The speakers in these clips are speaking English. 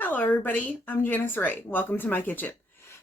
Hello everybody, I'm Janice Ray. Welcome to my kitchen.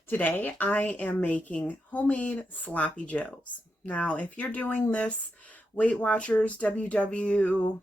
Today I am making homemade sloppy joes. Now if you're doing this Weight Watchers WW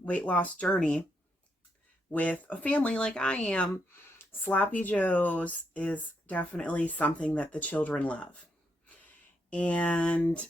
weight loss journey with a family like I am, sloppy joes is definitely something that the children love. And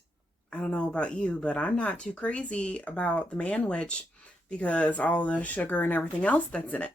I don't know about you, but I'm not too crazy about the manwich because all the sugar and everything else that's in it.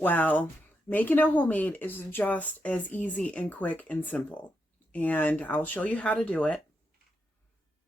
Well, making a homemade is just as easy and quick and simple. And I'll show you how to do it.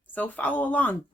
So follow along.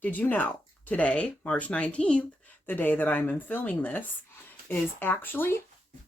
Did you know today, March 19th, the day that I'm filming this, is actually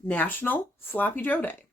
National Sloppy Joe Day.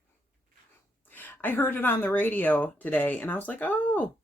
I heard it on the radio today and I was like, oh,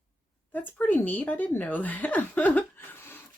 that's pretty neat. I didn't know that.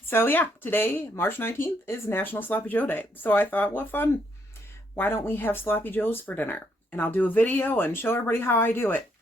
So yeah, today, March 19th, is National Sloppy Joe Day. So I thought, what fun. Why don't we have sloppy joes for dinner? And I'll do a video and show everybody how I do it.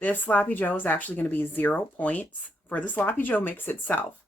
This sloppy joe is actually going to be 0 points for the sloppy joe mix itself.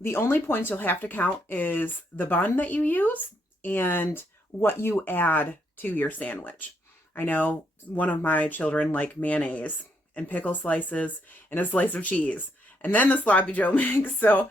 The only points you'll have to count is the bun that you use and what you add to your sandwich. I know one of my children like mayonnaise and pickle slices and a slice of cheese and then the sloppy joe mix. So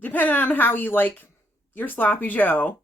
depending on how you like your sloppy joe,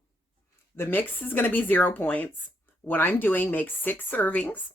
the mix is going to be 0 points. What I'm doing makes 6 servings,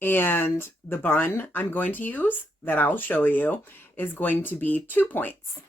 and the bun I'm going to use that I'll show you is going to be 2 points.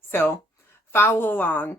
So follow along.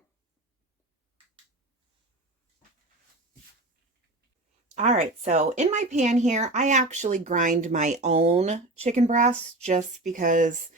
All right, so in my pan here, I actually grind my own chicken breast just because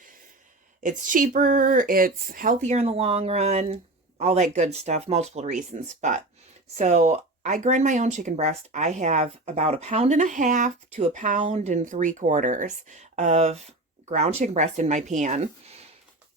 it's cheaper, it's healthier in the long run, all that good stuff, multiple reasons. But so I grind my own chicken breast. I have about 1.5 pounds to 1.75 pounds of ground chicken breast in my pan.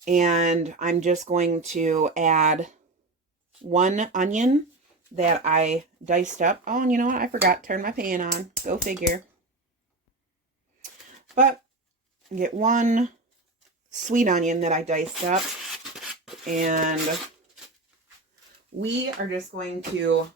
And I'm just going to add 1 onion that I diced up. Oh, and you know what? I forgot to turn my pan on. Go figure. But get 1 sweet onion that I diced up. And we are just going to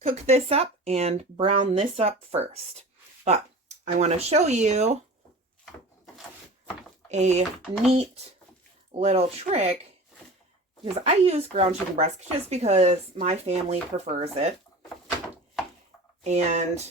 cook this up and brown this up first. But I want to show you a neat little trick because I use ground chicken breast just because my family prefers it and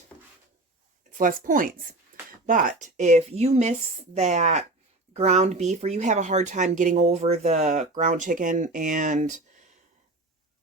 it's less points. But if you miss that ground beef or you have a hard time getting over the ground chicken, and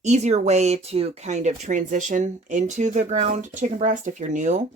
easier way to kind of transition into the ground chicken breast if you're new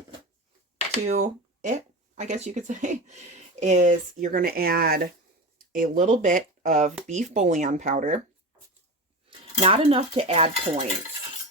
to it, I guess you could say, is you're going to add a little bit of beef bouillon powder. Not enough to add points,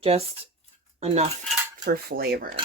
just enough for flavor.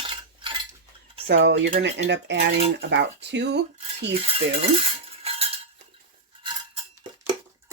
So you're going to end up adding about 2 teaspoons.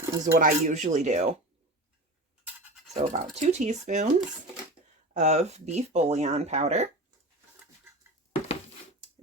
This is what I usually do. So about 2 teaspoons of beef bouillon powder.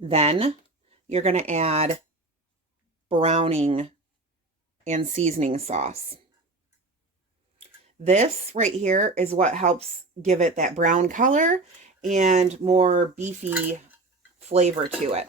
Then you're going to add browning and seasoning sauce. This right here is what helps give it that brown color and more beefy flavor to it.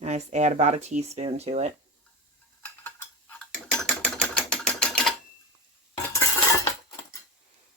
I just add about 1 teaspoon to it.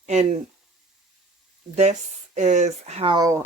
And this is how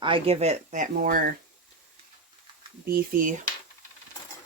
I give it that more beefy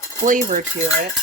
flavor to it.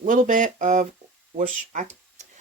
A little bit of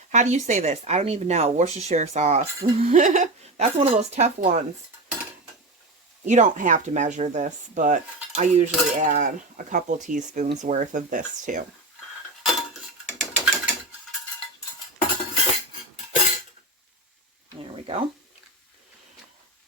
how do you say this? I don't even know. Worcestershire sauce. That's one of those tough ones. You don't have to measure this, but I usually add a couple teaspoons worth of this too. There we go.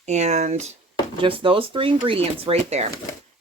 And just those 3 ingredients right there.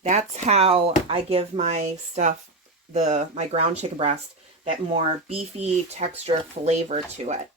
That's how I give my stuff, my ground chicken breast, that more beefy texture flavor to it.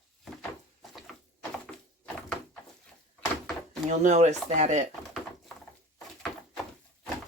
And you'll notice that it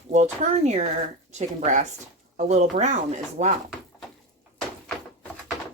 will turn your chicken breast a little brown as well.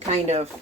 Kind of.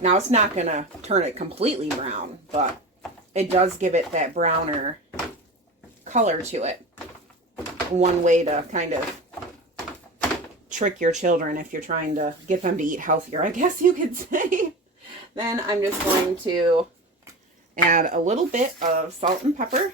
Now, it's not going to turn it completely brown, but it does give it that browner color to it. One way to kind of trick your children if you're trying to get them to eat healthier, I guess you could say. Then I'm just going to add a little bit of salt and pepper.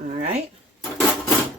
All right.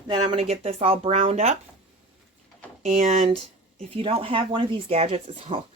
Then I'm going to get this all browned up. And if you don't have one of these gadgets, it's all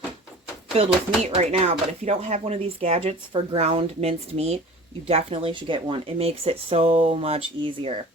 filled with meat right now, but if you don't have one of these gadgets for ground minced meat, you definitely should get one. It makes it so much easier.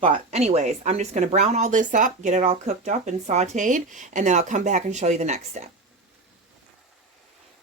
But anyways, I'm just going to brown all this up, get it all cooked up and sauteed, and then I'll come back and show you the next step.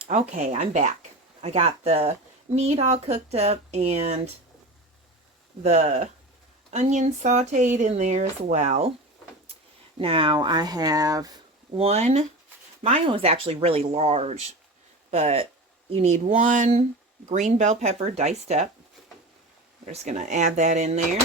Okay, I'm back. I got the meat all cooked up and the onion sauteed in there as well. Now I have one, mine was actually really large, but you need one green bell pepper diced up. We're just going to add that in there.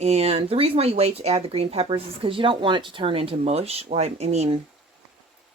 And the reason why you wait to add the green peppers is because you don't want it to turn into mush. Well, I mean,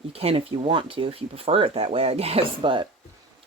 you can if you want to, if you prefer it that way, I guess, but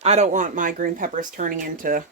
I don't want my green peppers turning into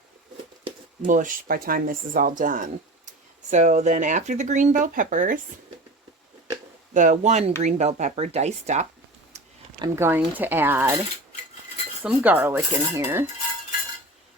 mush by the time this is all done. So then after the green bell peppers, the one green bell pepper diced up, I'm going to add some garlic in here.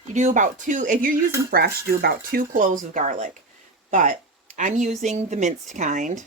You do about 2, if you're using fresh, do about 2 cloves of garlic. But I'm using the minced kind.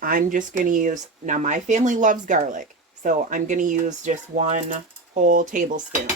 I'm just going to use, now my family loves garlic, so I'm going to use just 1 whole tablespoon.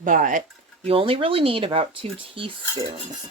But you only really need about 2 teaspoons.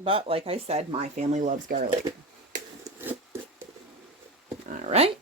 But like I said, my family loves garlic. Alright.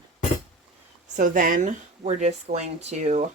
So then we're just going to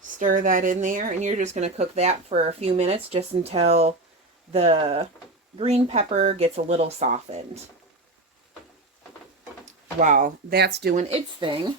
stir that in there. And you're just going to cook that for a few minutes just until the green pepper gets a little softened. While that's doing its thing,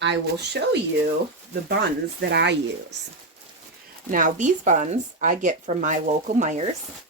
I will show you the buns that I use. Now, these buns I get from my local Meijer's.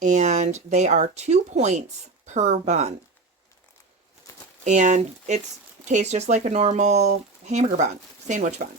And they are 2 points per bun. And it tastes just like a normal hamburger bun, sandwich bun.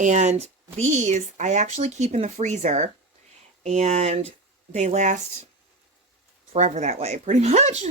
And these I actually keep in the freezer. And they last forever that way, pretty much.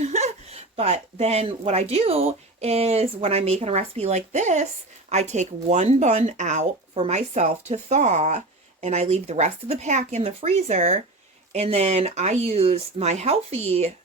But then what I do is when I'm making a recipe like this, I take 1 bun out for myself to thaw, and I leave the rest of the pack in the freezer, and then I use my healthy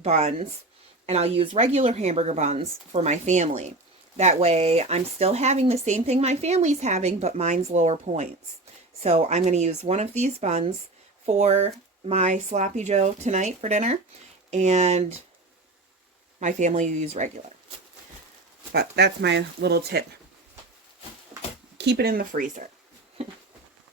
buns, and I'll use regular hamburger buns for my family. That way, I'm still having the same thing my family's having, but mine's lower points. So I'm going to use one of these buns for my sloppy joe tonight for dinner, and my family use regular. But that's my little tip. Keep it in the freezer.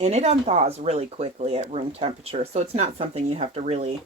And it unthaws really quickly at room temperature, so it's not something you have to really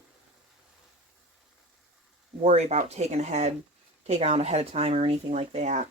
worry about take out ahead of time or anything like that.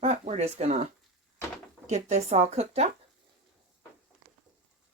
But we're just gonna get this all cooked up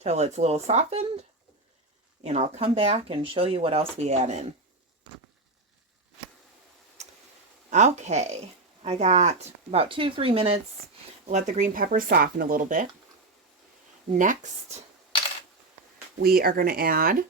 till it's a little softened, and I'll come back and show you what else we add in. Okay, I got about 2-3 minutes. Let the green pepper soften a little bit. Next, we are going to add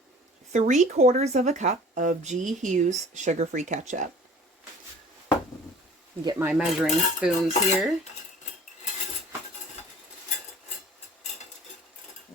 3/4 cup of Hughes sugar-free ketchup. Get my measuring spoons here.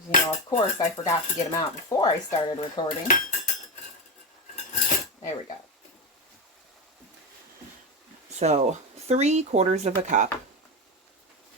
You know, of course, I forgot to get them out before I started recording. There we go. So, 3/4 cup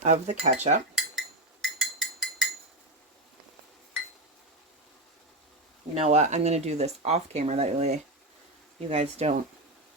of the ketchup. You know what? I'm going to do this off camera. That way you guys don't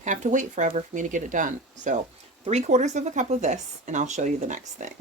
have to wait forever for me to get it done. So, 3/4 of a cup of this, and I'll show you the next thing.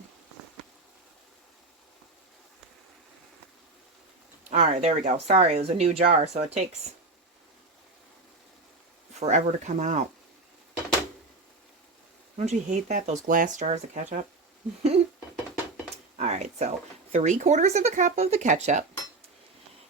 All right, there we go. Sorry, it was a new jar, so it takes forever to come out. Don't you hate that? Those glass jars of ketchup? All right, so 3/4 of a cup of the ketchup.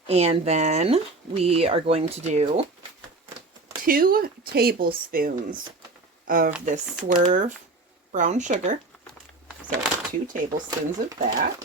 And then we are going to do 2 tablespoons of this Swerve brown sugar. So 2 tablespoons of that.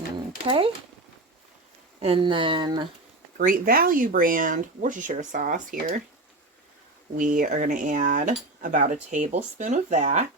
Okay. And then Great Value brand Worcestershire sauce here. We are going to add about a tablespoon of that.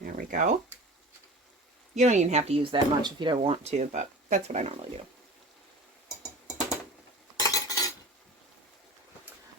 There we go. You don't even have to use that much if you don't want to, but that's what I normally do.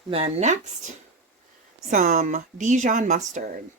Then next, some Dijon mustard.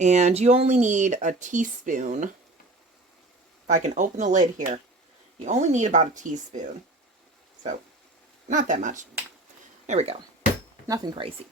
And you only need a teaspoon. If I can open the lid here. You only need about a teaspoon. So, not that much. There we go. Nothing crazy.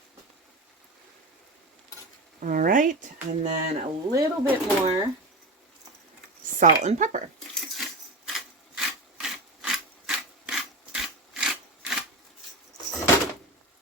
All right, and then a little bit more salt and pepper.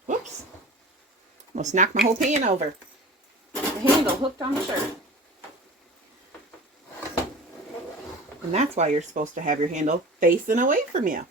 Whoops. Almost knocked my whole pan over. The handle hooked on the shirt. And that's why you're supposed to have your handle facing away from you.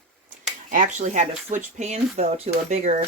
I actually had to switch pans, though, to a bigger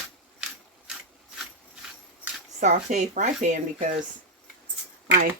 saute fry pan because my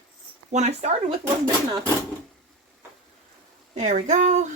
one I started with wasn't big enough. There we go.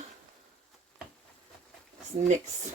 Let's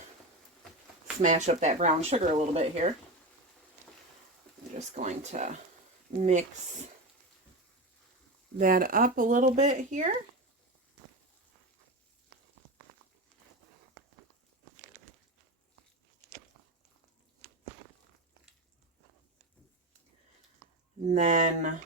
smash up that brown sugar a little bit here. I'm just going to mix that up a little bit here. And then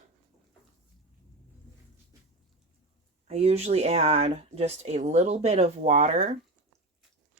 I usually add just a little bit of water,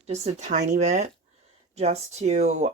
just a tiny bit, just to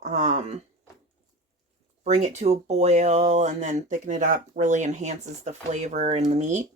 bring it to a boil and then thicken it up. Really enhances the flavor in the meat.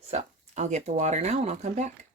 So I'll get the water now and I'll come back.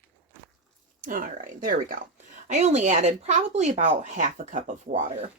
All right, there we go. I only added probably about half a cup of water.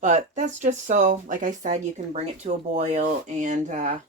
But that's just so, like I said, you can bring it to a boil and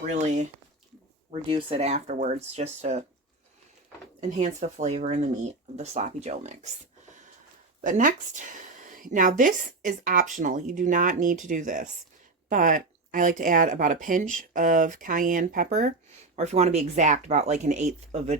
really reduce it afterwards just to enhance the flavor in the meat of the Sloppy Joe mix. But next, now this is optional. You do not need to do this. But I like to add about a pinch of cayenne pepper, or if you want to be exact, about like an eighth of a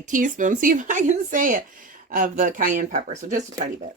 teaspoon. See if I can say it, of the cayenne pepper. So just a tiny bit.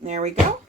There we go.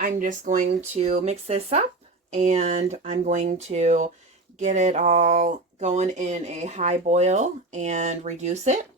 I'm just going to mix this up, and I'm going to get it all going in a high boil and reduce it.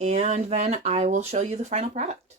And then I will show you the final product.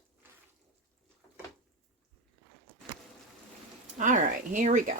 All right, here we go.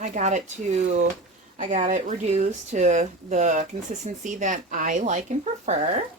I got it reduced to the consistency that I like and prefer.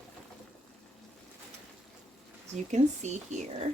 As you can see here,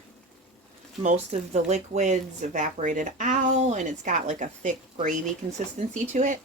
most of the liquid's evaporated out, and it's got like a thick gravy consistency to it.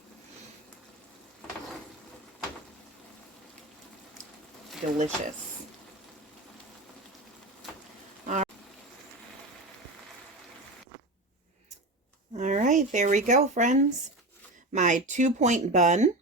Delicious. All right, there we go, friends. My 2-point bun.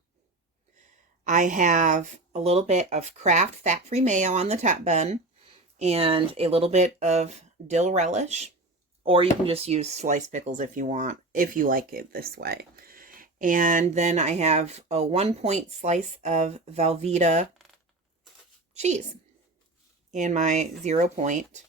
I have a little bit of Kraft fat-free mayo on the top bun and a little bit of dill relish, or you can just use sliced pickles if you want, if you like it this way. And then I have a 1-point slice of Velveeta cheese and my 0-point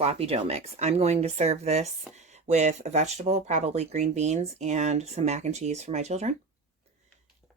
sloppy Joe mix. I'm going to serve this with a vegetable, probably green beans, and some mac and cheese for my children.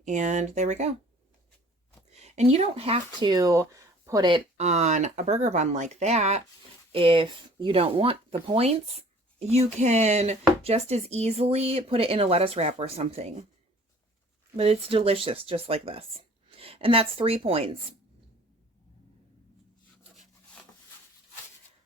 And there we go. And you don't have to put it on a burger bun like that if you don't want the points. You can just as easily put it in a lettuce wrap or something. But it's delicious just like this. And that's 3 points.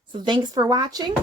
So thanks for watching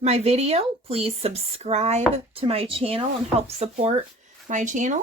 my video. Please subscribe to my channel and help support my channel.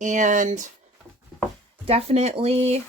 And definitely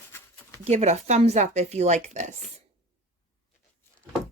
give it a thumbs up if you like this.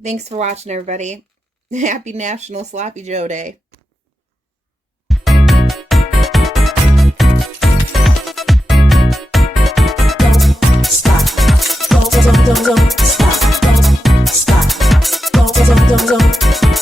Thanks for watching, everybody. Happy National Sloppy Joe Day. Don't stop. Don't stop. Don't